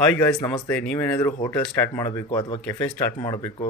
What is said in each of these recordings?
Hi guys, ನಮಸ್ತೆ. ನೀವೇನಾದರೂ hotel start ಮಾಡಬೇಕು ಅಥವಾ ಕೆಫೆ ಸ್ಟಾರ್ಟ್ ಮಾಡಬೇಕು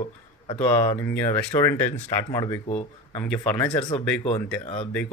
ಅಥವಾ ನಿಮಗೆ ರೆಸ್ಟೋರೆಂಟ್ ಏನು ಸ್ಟಾರ್ಟ್ ಮಾಡಬೇಕು, ನಮಗೆ ಫರ್ನಿಚರ್ಸ್ ಬೇಕು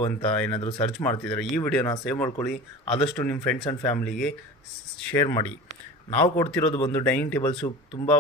ಅಂತ ಏನಾದರೂ ಸರ್ಚ್ ಮಾಡ್ತಿದ್ದಾರೆ, ಈ ವಿಡಿಯೋನ ಸೇವ್ ಮಾಡ್ಕೊಳ್ಳಿ. ಆದಷ್ಟು ನಿಮ್ಮ ಫ್ರೆಂಡ್ಸ್ ಆ್ಯಂಡ್ ಫ್ಯಾಮಿಲಿಗೆ ಶೇರ್ ಮಾಡಿ. ನಾವು ಕೊಡ್ತಿರೋದು ಬಂದು ಡೈನಿಂಗ್ ಟೇಬಲ್ಸು ತುಂಬ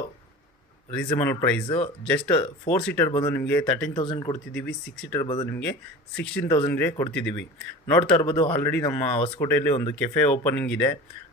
ರೀಸನಬಲ್ ಪ್ರೈಸು. ಜಸ್ಟ್ 4 ಸೀಟರ್ ಬಂದು ನಿಮಗೆ 13,000 ಕೊಡ್ತಿದ್ದೀವಿ, 6 ಸೀಟರ್ ಬಂದು ನಿಮಗೆ 16,000ಗೆ ಕೊಡ್ತಿದ್ದೀವಿ. ನೋಡ್ತಾ ಇರ್ಬೋದು, ಆಲ್ರೆಡಿ ನಮ್ಮ ಹೊಸಕೋಟೆಯಲ್ಲಿ ಒಂದು ಕೆಫೆ ಓಪನಿಂಗ್ ಇದೆ.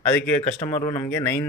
ಅದಕ್ಕೆ ಕಸ್ಟಮರು ನಮಗೆ 9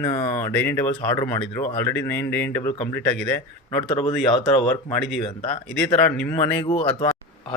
ಡೈನಿಂಗ್ ಟೇಬಲ್ಸ್ ಆರ್ಡ್ರ್ ಮಾಡಿದರು. ಆಲ್ರೆಡಿ 9 ಡೈನಿಂಗ್ ಟೇಬಲ್ ಕಂಪ್ಲೀಟ್ ಆಗಿದೆ. ನೋಡ್ತಾ ಇರ್ಬೋದು ಯಾವ ಥರ ವರ್ಕ್ ಮಾಡಿದ್ದೀವಿ ಅಂತ. ಇದೇ ಥರ ನಿಮ್ಮ ಮನೆಗೂ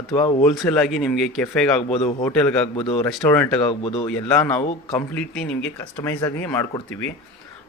ಅಥವಾ ಹೋಲ್ಸೇಲಾಗಿ ನಿಮಗೆ ಕೆಫೆಗಾಗ್ಬೋದು, ಹೋಟೆಲ್ಗಾಗ್ಬೋದು, ರೆಸ್ಟೋರೆಂಟ್ಗಾಗ್ಬೋದು, ಎಲ್ಲ ನಾವು ಕಂಪ್ಲೀಟ್ಲಿ ನಿಮಗೆ ಕಸ್ಟಮೈಸ್ ಆಗಿ ಮಾಡಿಕೊಡ್ತೀವಿ.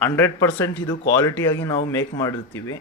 100% ಇದು ಕ್ವಾಲಿಟಿಯಾಗಿ ನಾವು ಮೇಕ್ ಮಾಡಿರ್ತೀವಿ.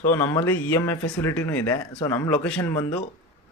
ಸೊ ನಮ್ಮಲ್ಲಿ EMI ಫೆಸಿಲಿಟಿನೂ ಇದೆ. ಸೊ ನಮ್ಮ ಲೊಕೇಶನ್ ಬಂದು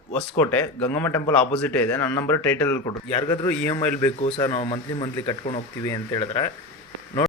ಹೊಸಕೋಟೆ, ಗಂಗಮ್ಮ ಟೆಂಪಲ್ ಆಪೋಸಿಟೇ ಇದೆ. ನನ್ನ ನಂಬರ್ ಟೈಟಲಲ್ಲಿ ಕೊಟ್ಟರು. ಯಾರಿಗಾದ್ರೂ EMI ಬೇಕು ಸರ್, ನಾವು ಮಂತ್ಲಿ ಕಟ್ಕೊಂಡು ಹೋಗ್ತೀವಿ ಅಂತ ಹೇಳಿದ್ರೆ